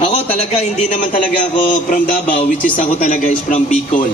Ako talaga, hindi naman talaga ako from Davao, which is ako talaga is from Bicol.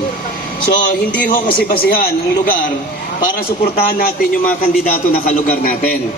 So, hindi ho kasi basihan ang lugar para suportahan natin yung mga kandidato na kalugar natin.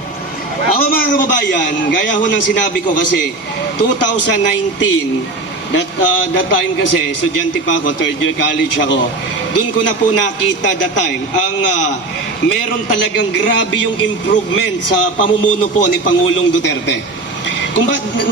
Ako mga kababayan, gaya ho ng sinabi ko kasi, 2019, that time kasi, estudyante pa ako, third year college ako, doon ko na po nakita that time, meron talagang grabe yung improvement sa pamumuno po ni Pangulong Duterte.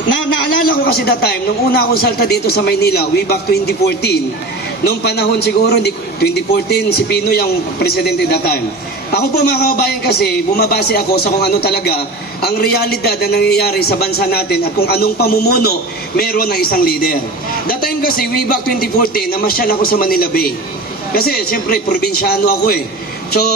Naalala ko kasi that time, nung una akong salta dito sa Maynila, way back 2014, nung panahon siguro, 2014, si Pino yung presidente that time. Ako po mga kababayan kasi, bumabase ako sa kung ano talaga ang realidad na nangyayari sa bansa natin at kung anong pamumuno meron ng isang leader. That time kasi, way back 2014, namasyal ako sa Manila Bay. Kasi, siyempre, probinsyano ako eh. So,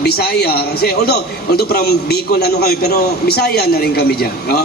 Bisaya, kasi although from Bicol ano kami, pero Bisaya na rin kami dyan, no?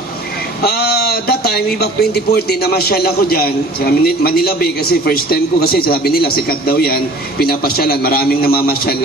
That time, way back 2014, namasyal ako dyan sa Manila Bay kasi first time ko kasi sabi nila, sikat daw yan, pinapasyalan, maraming namamasyal,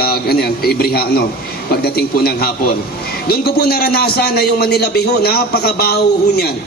pagdating po ng hapon. Doon ko po naranasan na yung Manila Bay ho, napakabaho ho niyan.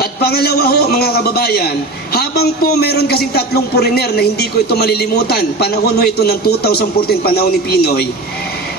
At pangalawa ho, mga kababayan, habang po meron kasing tatlong foreigner na hindi ko ito malilimutan, panahon ho ito ng 2014, panahon ni Pinoy,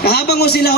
habang sila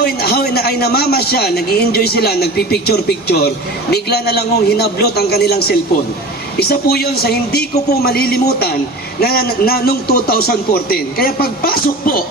ay namamasyal, nag-i-enjoy sila, nagpipicture-picture, bigla na lang hinablot ang kanilang cellphone. Isa po yun sa hindi ko po malilimutan na nung 2014. Kaya pagpasok po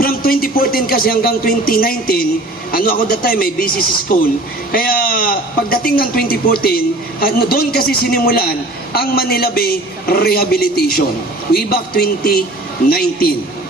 from 2014 kasi hanggang 2019, ako that time, may BCC school. Kaya pagdating ng 2014, doon kasi sinimulan ang Manila Bay Rehabilitation. Way back 2019.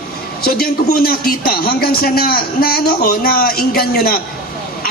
So diyan ko po nakita hanggang sa nainggan nyo na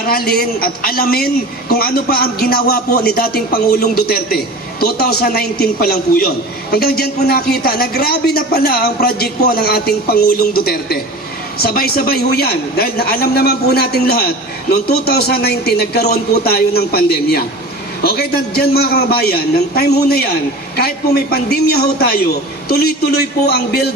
aralin at alamin kung ano pa ang ginawa po ni dating Pangulong Duterte. 2019 pa lang po yun. Hanggang diyan po nakita na grabe na pala ang project po ng ating Pangulong Duterte. Sabay-sabay ho yan. Dahil alam naman po natin lahat, noong 2019 nagkaroon po tayo ng pandemya. Okay, dyan mga kababayan, ng time ho na yan, kahit po may pandemya ho tayo, tuloy-tuloy po ang build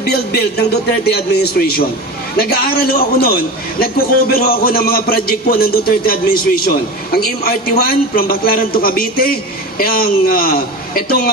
ng Duterte administration. Nag-aaral ho ako noon, nagko-cover ho ako ng mga project po ng Duterte administration. Ang MRT-1 from Baclaran to Cavite, itong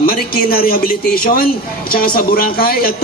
Marikina Rehabilitation, tsaka sa Boracay at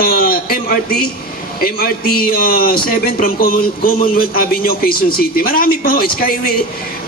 MRT 7 from Commonwealth Avenue, Quezon City. Marami pa ho, Skyway.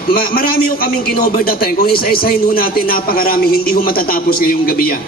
Marami ho kaming kinover that time. Kung isa-isahin ho natin, napakarami, hindi ho matatapos ngayong gabi yan.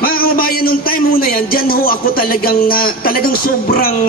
Mga kababayan, nung time ho na yan, dyan ho ako talagang sobrang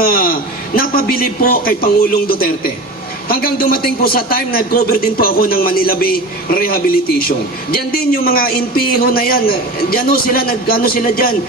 napabilib po kay Pangulong Duterte. Hanggang dumating po sa time, nag-cover din po ako ng Manila Bay Rehabilitation. Diyan din yung mga NPA ho na yan, diyan ho sila, nagrarally sila dyan.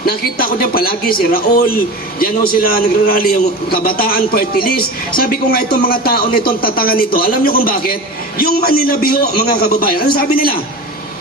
Nakita ko dyan palagi si Raul, dyan ho sila nagrarally yung Kabataan Party List. Sabi ko nga itong mga tao nitong tatangan nito, alam nyo kung bakit? Yung Manila Bay ho, mga kababayan, ano sabi nila?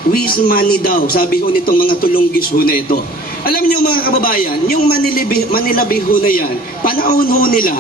With money daw, sabi ho nitong mga tulunggis ho na ito. Alam niyo mga kababayan, yung Manila Bay ho na yan, panahon ho nila,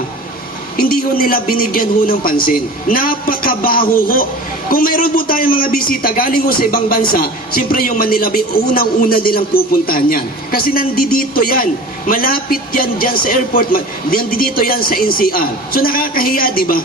hindi ho nila binigyan ho ng pansin. Napakabaho ho. Kung mayroon po tayong mga bisita galing ho sa ibang bansa, siyempre yung Manila Bay, unang-una nilang pupuntahan yan. Kasi nandito yan. Malapit yan dyan sa airport, nandito yan sa NCR. So nakakahiya, di ba?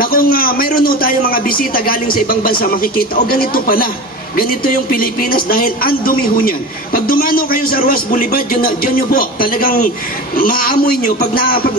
Na kung mayroon ho tayong mga bisita galing sa ibang bansa, makikita, ganito pala. Ganito yung Pilipinas dahil ang dumi ho niyan. Pag dumano kayo sa Ruas Boulevard, dyan nyo po, talagang maamoy nyo. Pag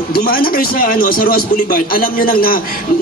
dumana kayo sa Ruas Boulevard, alam nyo nang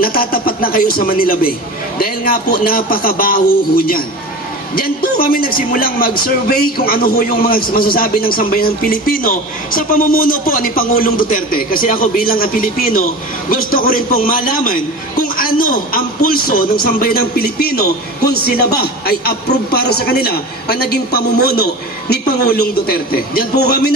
natatapat na kayo sa Manila Bay. Dahil nga po, napakabaho ho niyan. Diyan po kami nagsimulang mag-survey kung ano ho yung mga masasabi ng sambayanang Pilipino sa pamumuno po ni Pangulong Duterte. Kasi ako bilang Pilipino, gusto ko rin pong malaman kung ano ang pulso ng sambayanang Pilipino kung sila ba ay approve para sa kanila ang naging pamumuno ni Pangulong Duterte. Diyan po kami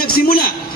nagsimula.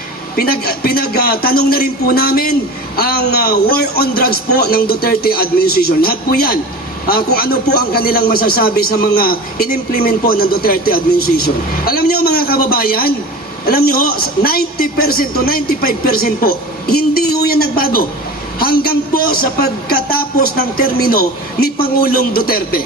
Pinagtanong na rin po namin ang war on drugs po ng Duterte administration. Lahat po yan. Kung ano po ang kanilang masasabi sa mga in-implement po ng Duterte administration. Alam niyo mga kababayan, alam niyo 90% to 95% po, hindi ho yan nagbago. Hanggang po sa pagkatapos ng termino ni Pangulong Duterte.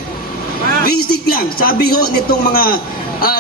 Basic lang, sabi ho nitong mga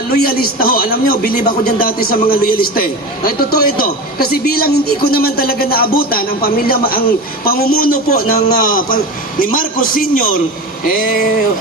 loyalista ho. Alam nyo, bilib ako dyan dati sa mga loyalista eh. Ay, totoo ito. Kasi bilang hindi ko naman talaga naabutan ang pamilya, ang pamumuno po ng, ni Marcos Sr.,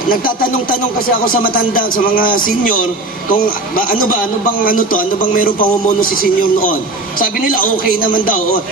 nagtatanong-tanong kasi ako sa matanda, sa mga senior, kung ano bang meron pamumuno si senior noon. Sabi nila, okay naman daw.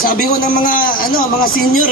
Sabi ko ng mga senior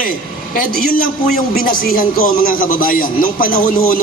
yun lang po yung binasihan ko, mga kababayan. Nung panahon ho,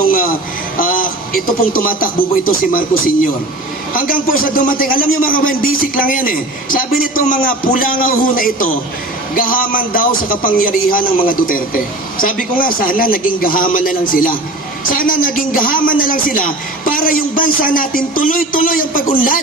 ito pong tumatakbo po ito si Marcos Sr. Hanggang po sa dumating, alam niyo mga kababayan, basic lang yan Sabi nitong mga pulangaw ho na ito, gahaman daw sa kapangyarihan ng mga Duterte. Sabi ko nga, sana naging gahaman na lang sila. Sana naging gahaman na lang sila para yung bansa natin tuloy-tuloy ang pag-unlad.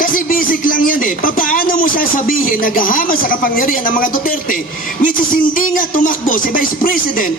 Kasi basic lang yan Paano mo sasabihin na gahaman sa kapangyarihan ng mga Duterte, which is hindi nga tumakbo si Vice President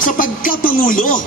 sa pagkapangulo?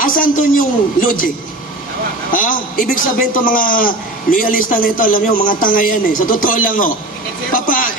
Asan doon yung logic? Ibig sabihin to mga loyalista na ito, alam nyo, mga tanga yan Sa totoo lang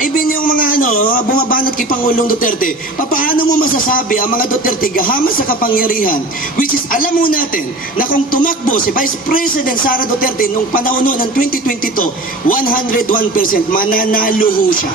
even yung mga bumabanat kay Pangulong Duterte, paano mo masasabi ang mga Duterte gahaman sa kapangyarihan, which is alam mo natin na kung tumakbo si Vice President Sara Duterte nung panahon ng 2022, 101% mananalo ho siya.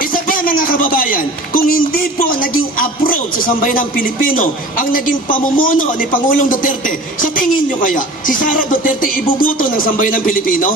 Isa pa mga kababayan, kung hindi po naging approach sa sambayanang Pilipino ang naging pamumuno ni Pangulong Duterte, sa tingin nyo kaya si Sara Duterte ibubuto ng sambayanang Pilipino?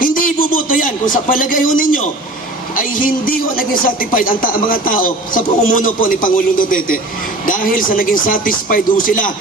Hindi ibubuto yan. Kung sa palagay ho ninyo ay hindi ho naging satisfied ang mga tao sa pamumuno po ni Pangulong Duterte, dahil sa naging satisfied ho sila,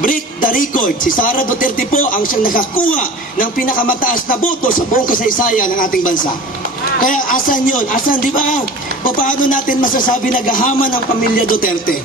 break the record, si Sara Duterte po ang siyang nakakuha ng pinakamataas na boto sa buong kasaysayan ng ating bansa. Kaya asan yun? Asan, di ba? Paano natin masasabi na gahaman ng pamilya Duterte?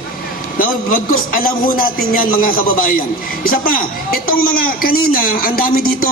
Bagkus alam ho natin yan mga kababayan. Isa pa, itong mga kanina, ang dami dito.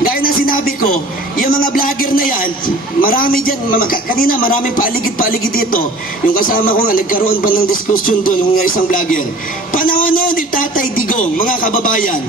Gaya na sinabi ko, yung mga vlogger na yan, marami dyan, kanina maraming paaligid-paaligid dito. Yung kasama ko nga, nagkaroon pa ng diskusyon doon, yung isang vlogger. Panahon noon ni Tatay Digong, mga kababayan,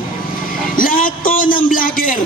lahat to ng vlogger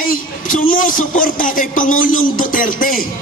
ay sumusuporta kay Pangulong Duterte.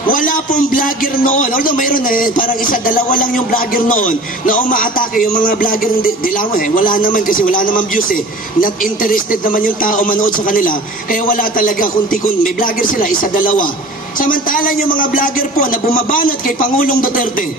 Wala pong vlogger noon. Although mayroon parang isa-dalawa lang yung vlogger noon na umaatake yung mga vlogger ng Dilawan Wala naman kasi wala naman views Not interested naman yung tao manood sa kanila. Kaya wala talaga may vlogger sila, isa-dalawa. Samantalang yung mga vlogger po na bumabanat kay Pangulong Duterte,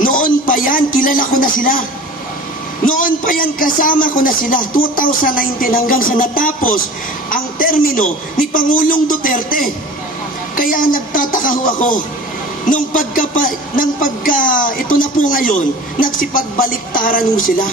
noon pa yan, kilala ko na sila. Noon pa yan, kasama ko na sila. 2019 hanggang sa natapos ang termino ni Pangulong Duterte. Kaya nagtataka ho ako, nung ito na po ngayon, nagsipagbaliktaran ho sila.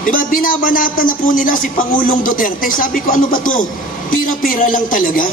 Diba, binabanatan na po nila si Pangulong Duterte. Sabi ko, ano ba to? Pira-pira lang talaga.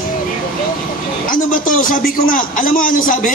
Ano ba to? Sabi ko nga, alam mo ano sabi?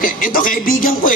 Ito, kaibigan ko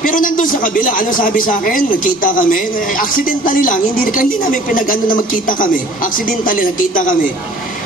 Pero nandun sa kabila, ano sabi sa akin? Nagkita kami. Accidentally lang, hindi namin pinag-ano na magkita kami. Accidentally, nagkita kami.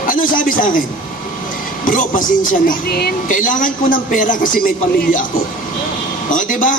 Ano sabi sa akin? Bro, pasensya na. Kailangan ko ng pera kasi may pamilya ako. Diba?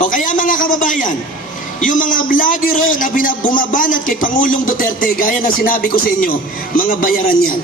Kaya mga kababayan, yung mga vlogger na bumabanat kay Pangulong Duterte, gaya ng sinabi ko sa inyo, mga bayaran yan.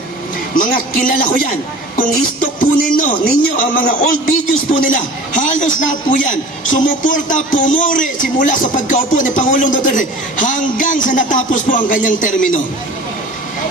Mga kilala ko yan. Kung i-stock po ninyo ang mga old videos po nila, halos lahat po yan, sumuporta, pumuri, simula sa pagkaupo ni Pangulong Duterte, hanggang sa natapos po ang kanyang termino.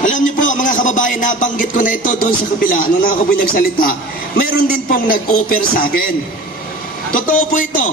Alam niyo po mga kababayan, nabanggit ko na ito doon sa kabila, nung ako po nagsalita, mayroon din pong nag-offer sa akin. Totoo po ito.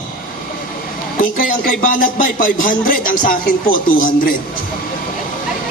Kung kaya ang kay Banat Bay, 500, ang sa akin po, 200.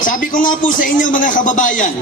Sabi ko nga po sa inyo mga kababayan,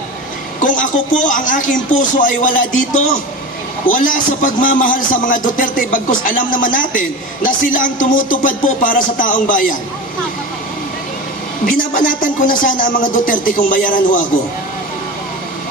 kung ako po, ang aking puso ay wala dito, wala sa pagmamahal sa mga Duterte, bagkus alam naman natin na sila ang tumutupad po para sa taong bayan. Binabanatan ko na sana ang mga Duterte kung bayaran ho ako.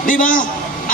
Di ba?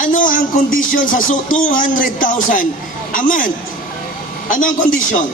Ano ang kondisyon sa 200,000 a month? Ano ang kondisyon?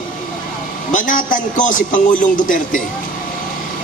Banatan ko si Pangulong Duterte.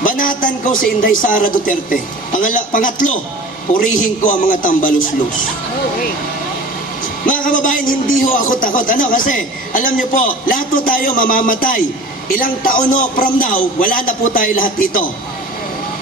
Banatan ko si Inday Sara Duterte. Pangatlo, purihin ko ang mga tambaluslus. Mga kababayan, hindi ho ako takot. Kasi, alam niyo po, lahat po tayo mamamatay. Ilang taon from now, wala na po tayo lahat dito.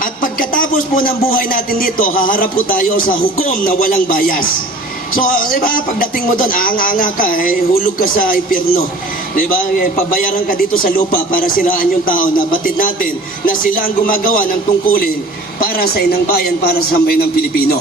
At pagkatapos po ng buhay natin dito, haharap po tayo sa hukom na walang bias. So, di ba, pagdating mo doon, aanga-anga ka, hulog ka sa impyerno. Di ba? Pabayaran ka dito sa lupa para siraan yung tao na batid natin na sila ang gumagawa ng tungkulin para sa inang bayan, para sa sambayan ng Pilipino.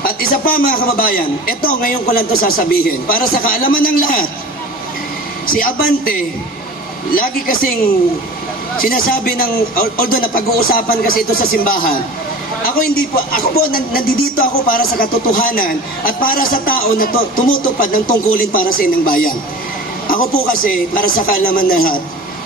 At isa pa mga kababayan, ito ngayon ko lang to sasabihin, para sa kaalaman ng lahat, si Abante, lagi kasing sinasabi ng, although na pag-uusapan kasi ito sa simbahan, ako po, nandito ako para sa katotohanan at para sa tao na tumutupad ng tungkulin para sa inang bayan. Ako po kasi, para sa kaalaman ng lahat,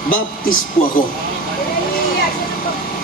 Baptist po ako.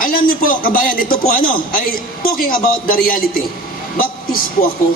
Alam niyo po, kabayan, ito po ay talking about the reality. Baptist po ako.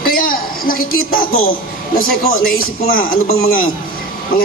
Kaya nakikita ko, naisip ko nga, ano bang mga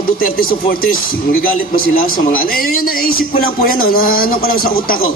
Duterte supporters, nagagalit ba sila sa mga, yun, naisip ko lang po yan, na ano ko lang sa utak ko.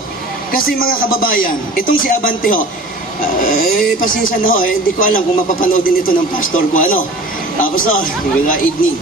Kasi mga kababayan, itong si Abante ho, pasensya na ho, hindi ko alam kung mapapanood din ito ng pastor ko, Pastor, good evening.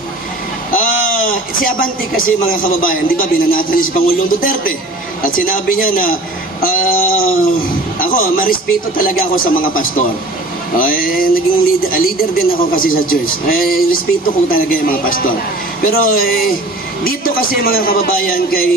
Si Abante kasi mga kababayan, di ba, binanatan niya si Pangulong Duterte. At sinabi niya na, ako, marespeto talaga ako sa mga pastor. Naging leader din ako kasi sa church. Respeto ko talaga yung mga pastor. Pero dito kasi mga kababayan kay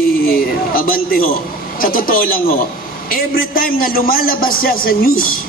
Abante ho, sa totoo lang ho, every time na lumalabas siya sa news,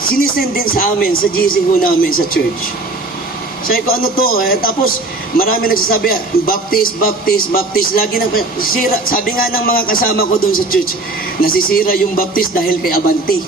sinisend din sa amin, sa GC ho namin, sa church. Sabi ko, ano to? Tapos, marami nagsasabi, Baptist, Baptist, Baptist. Lagi nang sira. Sabi nga ng mga kasama ko doon sa church, nasisira yung Baptist dahil kay Abante.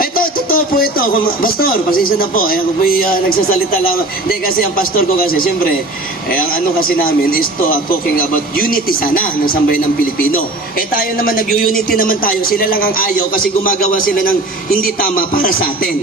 Ito, totoo po ito. Pastor, pasensya na po. Ako po nagsasalita lamang. Hindi, kasi ang pastor ko kasi, siyempre, ang ano kasi namin is talking about unity sana ng sambayan ng Pilipino. Tayo naman, nag-unity naman tayo. Sila lang ang ayaw kasi gumagawa sila ng hindi tama para sa atin.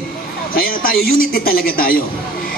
Kaya tayo, unity talaga tayo.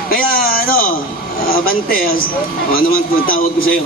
Kaya Abante, ano man kung tawag ko sa'yo.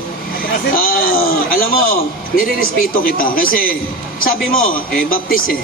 Alam mo, nire-respeto kita kasi sabi mo, Baptist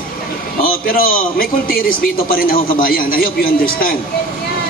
pero may kunti respeto pa rin ako kabayan. I hope you understand.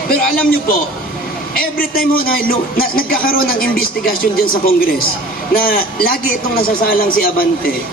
Pero alam nyo po, every time na nagkakaroon ng investigasyon dyan sa Congress, na lagi itong nasasalang si Abante,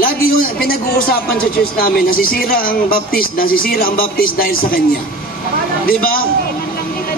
lagi yun pinag-uusapan sa church namin, nasisira ang Baptist dahil sa kanya. Diba?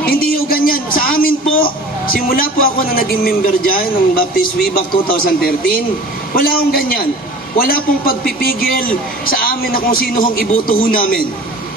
Hindi yung ganyan. Sa amin po, simula po ako na naging member dyan ng Baptist way back 2013, wala akong ganyan. Wala pong pagpipigil sa amin na kung sino hong iboto ho namin.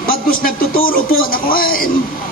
Pagkus nagtuturo po na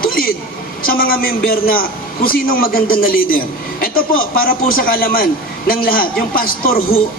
tulid sa mga member na kung sinong maganda na leader. Ito po, para po sa kalaman ng lahat, yung pastor ko,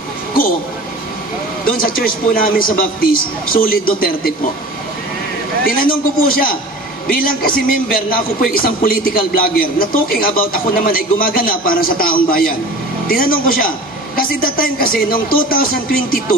doon sa church po namin sa Baptist, Solid Duterte po. Tinanong ko po siya, bilang kasi member na ako po yung isang political vlogger na talking about ako naman ay gumagana para sa taong bayan. Tinanong ko siya, kasi that time kasi, noong 2022,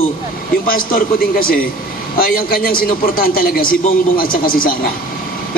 yung pastor ko din kasi, ay ang kanyang sinuportahan talaga, si Bongbong at saka si Sara.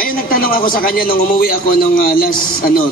Ngayon nagtanong ako sa kanya nung umuwi ako nung last, 2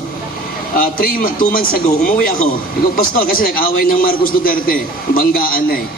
months ago, umuwi ako. Ikaw, pastor, kasi nag-away ng Marcos Duterte, banggaan na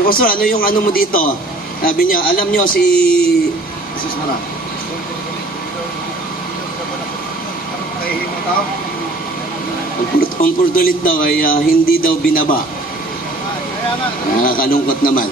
pastor, ano yung ano mo dito? Sabi niya, alam nyo si Sara. Ang purtulit daw ay hindi daw binaba. Nakakalungkot naman.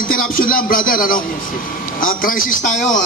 Interruption lang, brother. Crisis tayo.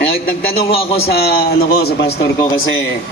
Nagtanong ko ako sa sa pastor ko kasi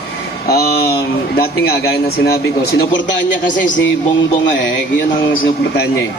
dati nga gaya ng sinabi ko, sinuportahan niya kasi si Bongbong yun ang sinuportahan niya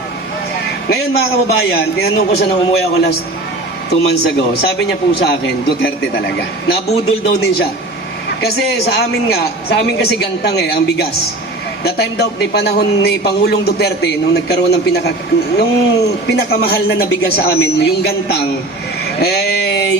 Ngayon mga kababayan, tinanong ko siya nung umuwi ako last 2 months ago. Sabi niya po sa akin, Duterte talaga. Nabudol daw din siya. Kasi sa amin kasi gantang ang bigas. That time daw, ni panahon ni Pangulong Duterte, nung nagkaroon ng pinakamahal na nabigas sa amin, yung gantang,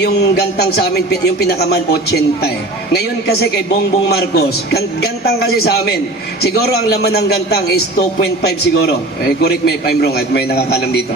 yung gantang sa amin, yung pinakamahal, 80 Ngayon kasi kay Bongbong Marcos, gantang kasi sa amin. Siguro ang laman ng gantang is 2.5 siguro. Correct me if I'm wrong, at may nakakalam dito.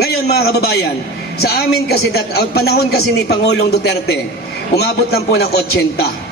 Ngayon mga kababayan, sa amin kasi, panahon kasi ni Pangulong Duterte, umabot lang po ng 80.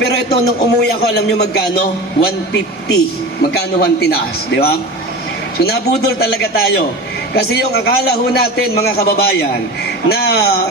Pero ito, nung umuwi ako, alam nyo magkano? 150. Magkano 1 tinaas, di ba? So nabudol talaga tayo. Kasi yung akala ho natin, mga kababayan, na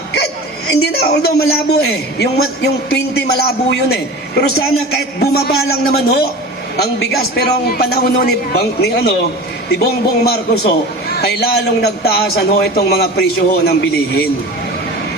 kahit, hindi na, although malabo yung 20 malabo yun Pero sana kahit bumaba lang naman ang bigas. Pero ang panahon ni Bongbong Marcos ay lalong nagtaasan ho itong mga presyo ho ng bilihin.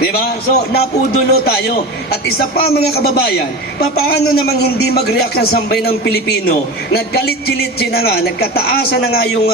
Diba? So, napudulo tayo. At isa pa mga kababayan, paano namang hindi mag-react ang sambay ng Pilipino? Nagkalit-chilitsi na nga, nagkataasan na nga yung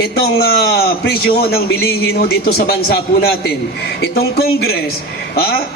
itong presyo ho ng bilihin ho dito sa bansa po natin. Itong Congress,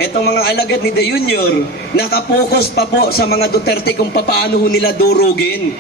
itong mga alagad ni De Junior, nakapokus pa po sa mga Duterte kung paano ho nila durugin.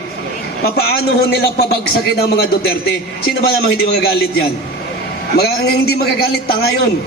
Paano ho nila pabagsakin ang mga Duterte. Sino ba namang hindi magagalit yan? Hindi magagalit tanga yun.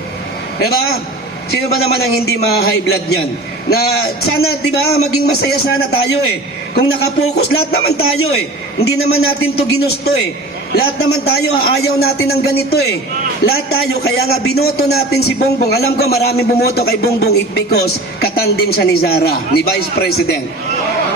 Diba? Sino ba naman ang hindi ma-high blood yan? Na sana, diba, maging masaya sana tayo eh. Kung nakapokus, lahat naman tayo eh. Hindi naman natin to ginusto eh. Lahat naman tayo, ayaw natin ng ganito eh. Lahat tayo, kaya nga binoto natin si Bongbong. Alam ko maraming bumoto kay Bongbong because katandim siya ni Zara, ni Vice President.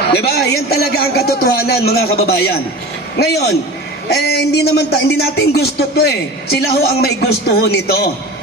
Diba? Yan talaga ang katotohanan, mga kababayan. Ngayon, hindi natin gusto to eh. Sila ho ang may gusto ho nito.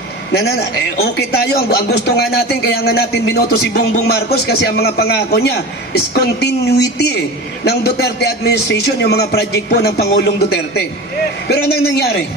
Okay tayo, ang gusto nga natin, kaya nga natin binoto si Bongbong Marcos kasi ang mga pangako niya is continuity ng Duterte administration, yung mga project po ng Pangulong Duterte. Pero anong nangyari?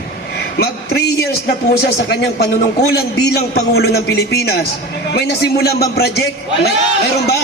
Mag 3 years na po siya sa kanyang panunungkulan bilang Pangulo ng Pilipinas. May nasimulan bang project? Mayroon ba?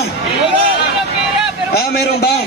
Mayroon ba?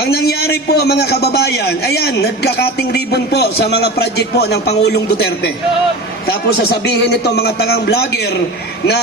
Ang nangyari po mga kababayan, ayan, nagkakating ribbon po sa mga project po ng Pangulong Duterte. Tapos sasabihin nito mga tangang vlogger na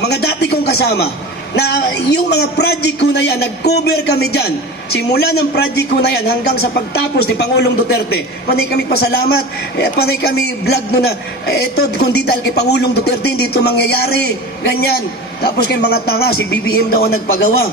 mga dati kong kasama, na yung mga project ko na yan, nag-cover kami dyan. Simula ng project ko na yan hanggang sa pagtapos ni Pangulong Duterte. Panay kami pasalamat, panay kami vlog no na, ito, kundi dahil kay Pangulong Duterte, hindi ito mangyayari. Ganyan. Tapos kay mga tanga, si BBM daw ang nagpagawa.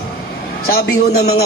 Sabi ho ng mga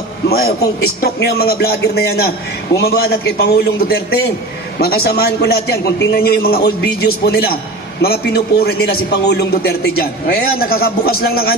kung stock niyo mga vlogger na yan na bumabanat kay Pangulong Duterte, makasamahan ko lahat yan. Kung tingnan niyo yung mga old videos po nila, mga pinupuri nila si Pangulong Duterte dyan. Kaya nakakabukas lang ng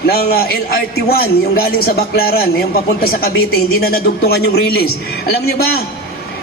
ng LRT1, yung galing sa Baclaran, yung papunta sa Cavite, hindi na nadugtungan yung release. Alam niyo ba,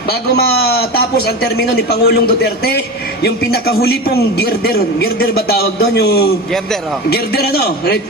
bago matapos ang termino ni Pangulong Duterte, yung pinakahuli pong girder ba tawag doon? Yung girder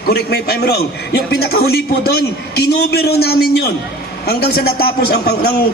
correct me if I'm wrong. Yung pinakahuli po doon, kinubero namin yon hanggang sa natapos ang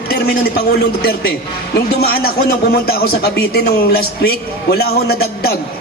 termino ni Pangulong Duterte. Nung dumaan ako, nung pumunta ako sa Cavite nung last week, wala ho nadagdag.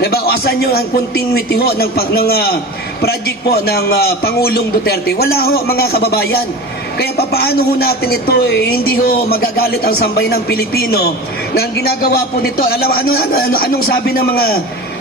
Diba? O asan yung ang continuity ho ng project po ng Pangulong Duterte? Wala ho mga kababayan. Kaya papaano ho natin ito hindi ho magagalit ang sambay ng Pilipino na ang ginagawa po nito. Anong sabi ng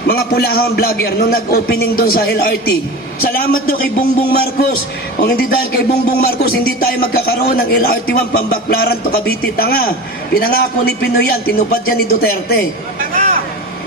mga pulahang vlogger nung nag-opening doon sa LRT? Salamat do kay Bongbong Marcos. Kung hindi dahil kay Bongbong Marcos, hindi tayo magkakaroon ng LRT1 Pambaclaran to Cavite. Tanga. Pinangako ni Pinoy yan, tinupad yan ni Duterte.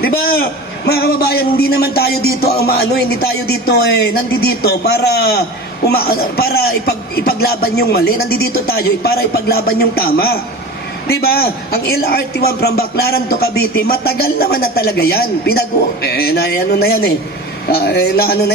Diba? Mga kababayan, hindi naman tayo dito hindi tayo dito nandito para ipaglaban yung mali. Nandito tayo para ipaglaban yung tama. Diba? Ang LRT1 from Baclaran to Cavite, matagal naman na talaga yan.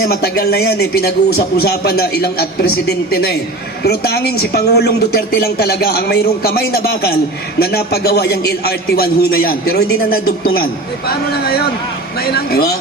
Matagal na yan pinag-uusap-usapan na ilang at presidente na Pero tanging si Pangulong Duterte lang talaga ang mayroong kamay na bakal na napagawa yung LRT1 ho na yan. Pero hindi na nadugtungan. Paano na ngayon? Nainangkin diba?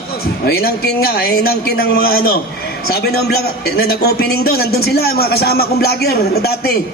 Inangkin nga, inangkin ng mga Sabi ng vlog, na nag-opening doon, nandun sila, mga kasama kong vlogger na dati.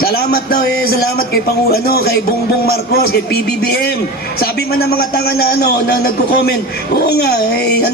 Salamat daw salamat kay kay Bongbong Marcos, kay PBBM. Sabi man ng mga tanga na na nagko-comment, oo nga,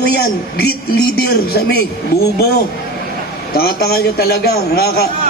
yan, great leader, sabi, bubo. Tanga-tanga nyo talaga,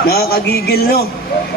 nakakagigil no.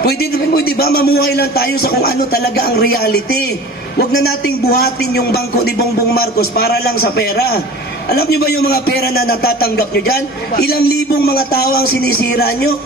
Pwede ba mamuhay lang tayo sa kung ano talaga ang reality? Huwag na nating buhatin yung bangko ni Bongbong Marcos para lang sa pera. Alam nyo ba yung mga pera na natatanggap nyo dyan? Ilang libong mga tao ang sinisira nyo.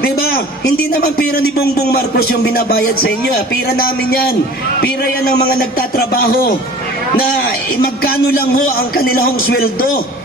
Diba? Hindi naman pera ni Bongbong Marcos yung binabayad sa inyo. Pera namin yan. Pera yan ng mga nagtatrabaho na magkano lang ho ang kanilang sweldo.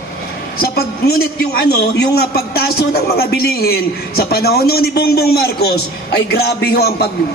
Ngunit yung pagtaso ng mga bilihin sa panahon ni Bongbong Marcos ay grabe ho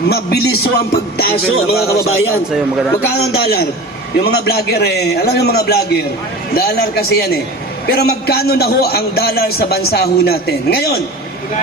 mabilis ho ang pagtaso mga kababayan. Magkano ang dollar? Yung mga vlogger alam yung mga vlogger, dollar kasi yan Pero magkano na ho ang dollar sa bansa ho natin? Ngayon,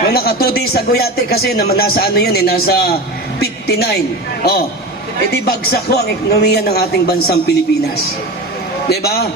nung naka 2 days sa Goyate kasi nasa nasa 59. Edi bagsak ho ang ekonomiya ng ating bansang Pilipinas. Diba?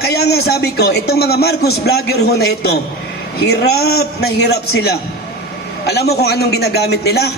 Kaya nga sabi ko, itong mga Marcos vlogger ho na ito, hirap na hirap sila. Alam mo kung anong ginagamit nila?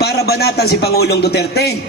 Para banatan si Pangulong Duterte.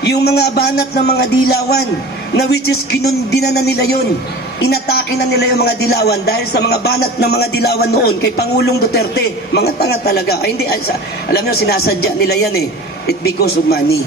yung mga banat ng mga dilawan, na which is kinundina na nila yun. Inatake na nila yung mga dilawan dahil sa mga banat ng mga dilawan noon kay Pangulong Duterte. Mga tanga talaga. Ay, hindi, alam nyo, sinasadya nila yan eh. It because of money.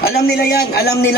Alam nila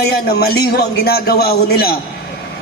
yan na maliho ang ginagawa ho nila.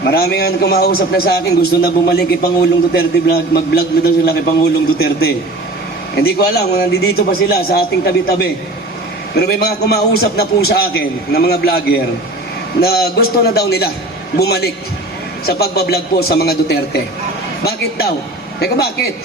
Maraming ang kumausap na sa akin, gusto na bumalik kay Pangulong Duterte vlog, mag-vlog na daw sila kay Pangulong Duterte. Hindi ko alam kung nandito pa sila sa ating tabi-tabi. Pero may mga kumausap na po sa akin, na mga vlogger, na gusto na daw nila bumalik sa pagbablog po sa mga Duterte. Bakit daw? Teka, bakit?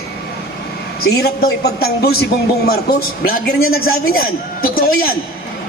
Si hirap daw ipagtanggol si Bongbong Marcos. Vlogger niya nagsabi niyan. Totoo yan.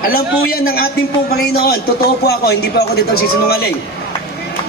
Alam po yan ng ating pong Panginoon. Totoo po ako, hindi po ako dito sisinungaling.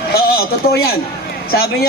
Oo, totoo yan. Sabi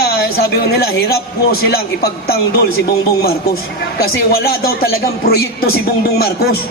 ko nila, hirap po silang ipagtanggol si Bongbong Marcos. Kasi wala daw talagang proyekto si Bongbong Marcos.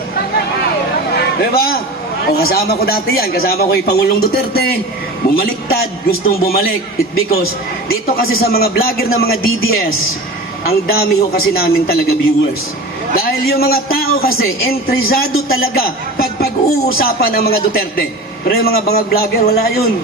Diba? O kasama ko dati yan, kasama ko yung Pangulong Duterte, bumaliktad, gustong bumalik. It because, dito kasi sa mga vlogger na mga DDS, ang dami ho kasi namin talaga viewers. Dahil yung mga tao kasi, entresado talaga pag-uusapan ng mga Duterte. Pero yung mga bangag vlogger, wala yun.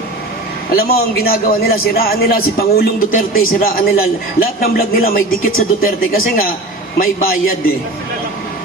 Alam mo, ang ginagawa nila, siraan nila si Pangulong Duterte, siraan nila, lahat ng vlog nila may dikit sa Duterte kasi nga, may bayad eh.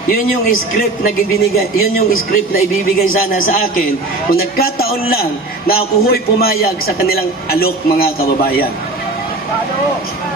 Yun yung script na ibinigay, yun yung script na ibibigay sana sa akin kung nagkataon lang na ako ho'y pumayag sa kanilang alok mga kababayan.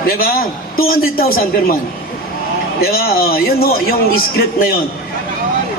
Diba? 200,000 per month. Diba? Oh, yun ho, yung script na yun.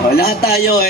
O, lahat tayo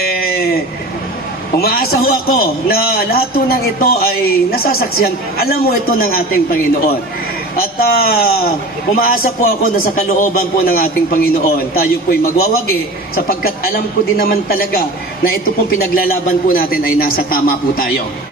umaasa ho ako na lahat ho ng ito ay nasasaksihan. Alam mo ito ng ating Panginoon. At umaasa po ako na sa kalooban po ng ating Panginoon, tayo po'y magwawagi sapagkat alam ko din naman talaga na ito pong pinaglalaban po natin ay nasa tama po tayo.